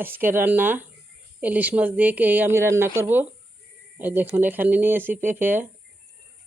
আজকে রান্না ইলিশ মাছ দিয়ে আমি রান্না করব। এই দেখুন এখানে নিয়েছি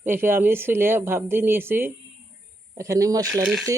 পেঁপে আমি ছুলে ভাপ দিয়ে নিয়েছি। এখানে মশলা নিয়েছি।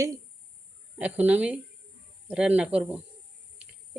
এখন আমি রান্না করব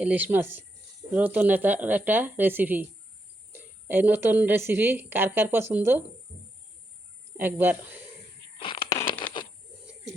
ইলিশ মাছ। নতুন একটা রেসিপি। এই নতুন রেসিপি কার কার পছন্দ একবার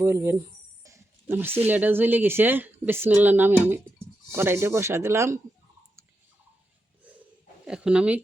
বলবেন। আমার চুলাটা জ্বলে গেছে। বিসমিল্লাহর নামে আমি কড়াইটা বসা দিলাম। এখন আমি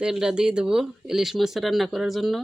তেলটা দিয়ে দেবো ইলিশ মাছ রান্না করার জন্য।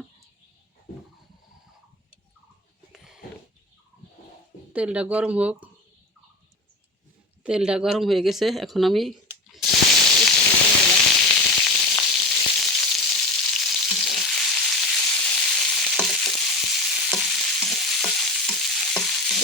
তেলটা গরম হোক। তেলটা গরম হয়ে গেছে। এখন আমি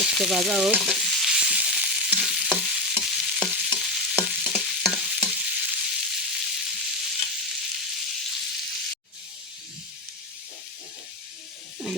একটু ভাজা হোক।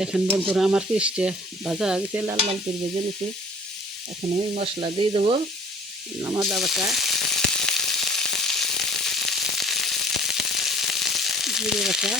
দেখেন বন্ধুরা আমার পিসটা ভাজা হয়ে গেছে, লাল লাল করে ভেজে নিয়েছি। এখন আমি মশলা দিয়ে দেবো। আদা বাটা, জিরে বাটা,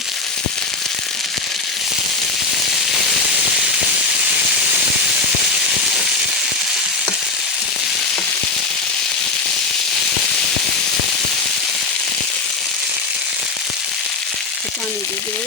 পানি দিয়ে দেবো।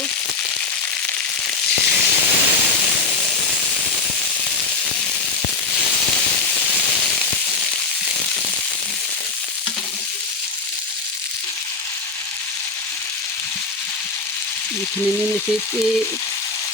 এখানে নিয়ে নিয়েছি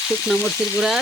শুকনো মরিচের গুঁড়া,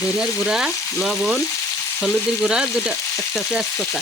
ধনের গুঁড়া, লবণ, হলুদের গুঁড়া, একটা তেজপাতা।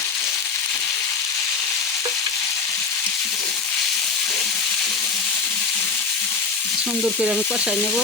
সুন্দর করে আমি কষাই নেব।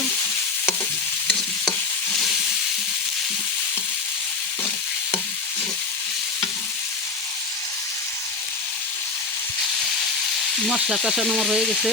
মশলা কষানো আমার হয়ে গেছে।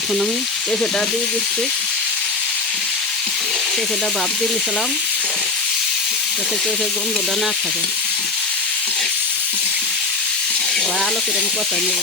এখন আমি পেঁপেটা দিয়ে দিচ্ছি। পেঁপেটা ভাপ দিয়ে নিয়েছিলাম যাতে পেঁপের গন্ধটা না থাকে। ভালো করে আমি কষাই নেব।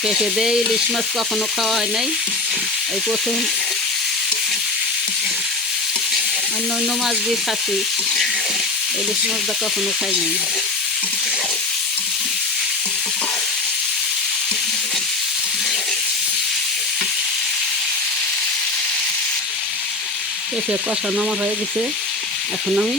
পেঁপে দিয়ে ইলিশ মাছ কখনো খাওয়া হয় নাই, এই প্রথম। অন্য অন্য মাছ দিয়ে খাচ্ছি, ইলিশ মাছটা কখনো খাই নাই। পেঁপে কষানো আমার হয়ে গেছে। এখন আমি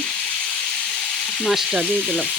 মাছটা দিয়ে দিলাম।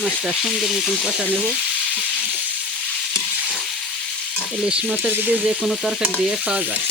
মাছটা সুন্দর মতন কষা নেব। ইলিশ মাছের ভিতরে যে কোনো তরকারি দিয়ে খাওয়া যায়।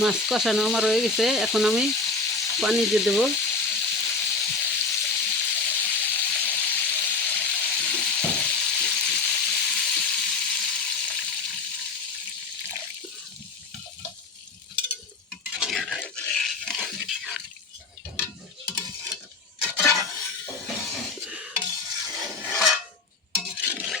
মাছ কষানো আমার হয়ে গেছে। এখন আমি পানি দিয়ে দেবো।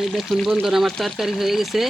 এই দেখুন বন্ধুরা আমার তরকারি হয়ে গেছে।